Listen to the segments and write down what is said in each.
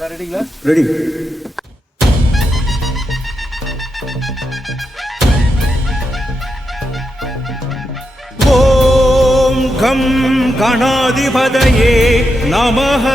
ரெடிங்களா? Ready. ஓம் come கணாதிபதயே நமஹ.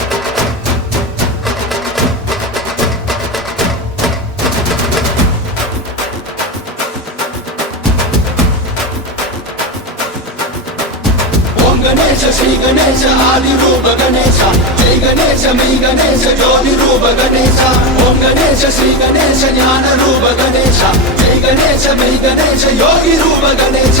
गणेश श्री गणेश आदि रूप गणेश जय गणेश मी गणेश ज्योति रूप गणेश ओम गणेश श्री गणेश ज्ञान रूप गणेश जय गणेश मी गणेश योगी रूप गणेश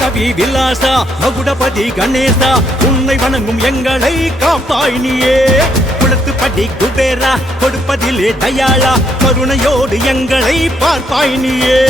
கவி விலாசா மகுடபதி கணேசா உன்னை வணங்கும் எங்களை காப்பாய் நீயே. குளத்துப்படி குபேரா கொடுப்பதிலே தயாளா கருணையோடு எங்களை பார்ப்பாய் நீயே.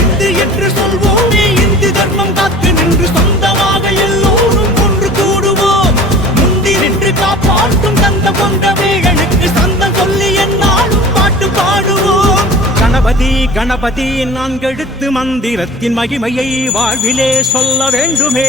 இந்து என்று சொல்வோமே இந்து தர்மம் காத்து நின்று சொந்தமாக எல்லோரும் ஒன்று கூடுவோம். முந்தி நின்று காப்பாற்றும் தந்த கொண்ட வேகனுக்கு சந்தம் சொல்லி என்னாலும் பாட்டு பாடுவோம். கணபதி கணபதி நான்கெழுத்து மந்திரத்தின் மகிமையை வாழ்விலே சொல்ல வேண்டுமே.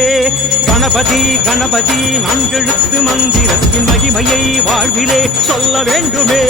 கணபதி கணபதி நான்கெழுத்து மந்திரத்தின் மகிமையை வாழ்விலே சொல்ல வேண்டுமே.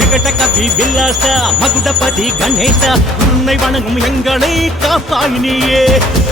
விகட கவி வில்லாச மகுடபதி கணேச உன்னை வணங்கும் எங்களை காப்பாய் நீயே.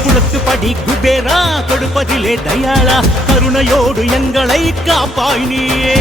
குளத்துப்படி குபேரா கொடுப்பதிலே தயாளா கருணையோடு எங்களை காப்பாய் நீயே.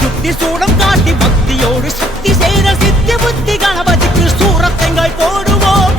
சுத்தி சூடம் காட்டி பக்தியோடு சக்தி சேர சித்தி புத்தி கணபதிக்கு சூரத்தெங்காய் போடுவோம்.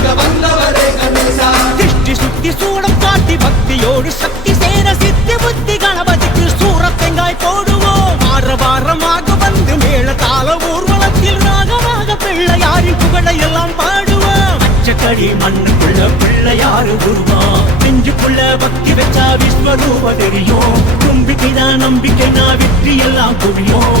திருஷ்டி சுத்தி சூடம் காட்டி பக்தியோடு சக்தி சேர சித்தி புத்தி கணபதிக்கு சூரத்தெங்காய் போடுவோம். வார வாரமாக வந்து மேல தாள ஊர்வலத்தில் ராகமாக பிள்ளையாரின் புகழை எல்லாம் பாடுவோம். அச்சக்கடி மண்ணுக்குள்ள பிள்ளையாறு உருவம் நெஞ்சுக்குள்ள பக்தி வச்சா விஸ்வரூப தெரியும். தும்பிக்கைதான் நம்பிக்கை நான் வெற்றி எல்லாம் புரியும்.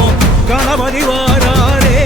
கணபதி வாராரே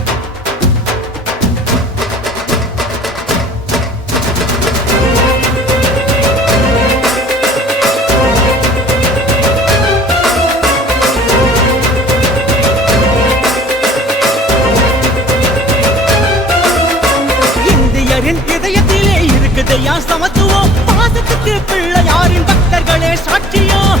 இதயத்திலே இருக்குதையா சமத்துவம். பாசத்துக்கு பிள்ளையாரின் பக்தர்களே சாட்சியம்.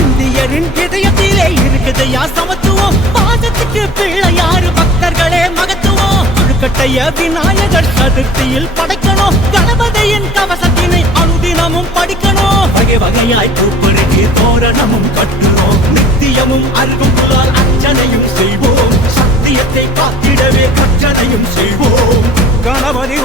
இந்தியரின் இதயத்திலே இருக்குதையா சமத்துவம். பாசத்துக்கு பிள்ளையாரு பக்தர்களே மகத்துவம். கொழுக்கட்டைய விநாயகர் சதுர்த்தியில் படைக்கணும். கணபதியின் கவசத்தினை அனுதினமும் படிக்கணும். வகை வகையாய் பூப்பருக்கு தோரணமும் கட்டுறோம். நித்தியமும் அருகும் புலால் அர்ச்சனையும் செய்வோம். சத்தியத்தை காத்திடவே கற்றனையும் செய்வோம். கணபதி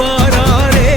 வாராரே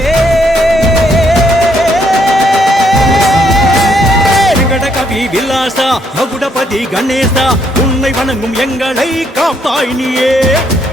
கவி விலாசா மகுடபதி கணேசா உன்னை வணங்கும் எங்களை காப்பாய் நீயே.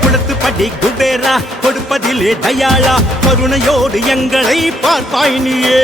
குளத்துப்படி குபேரா கொடுப்பதிலே தயாளா கருணையோடு எங்களை பார்ப்பாய் நீயே.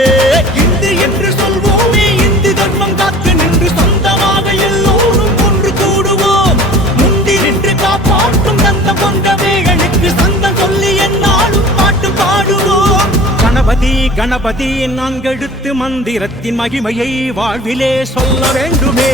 இந்து என்று சொல்வோமே இந்து தர்மம் காத்து நின்று சொந்தமாக எல்லோரும் ஒன்று கூடுவோம். முந்தி நின்று காப்பாற்றும் தந்த கொண்ட வேகனுக்கு சந்தம் சொல்லி என்னாலும் பாட்டு பாடுவோம். கணபதி கணபதி நான்கெழுத்து மந்திரத்தின் மகிமையை வாழ்விலே சொல்ல வேண்டுமே.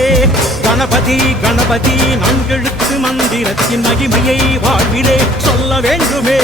கணபதி கணபதி நான்கெழுத்து மந்திரத்தின் மகிமையை வாழ்விலே சொல்ல வேண்டுமே.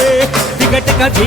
விகட கவி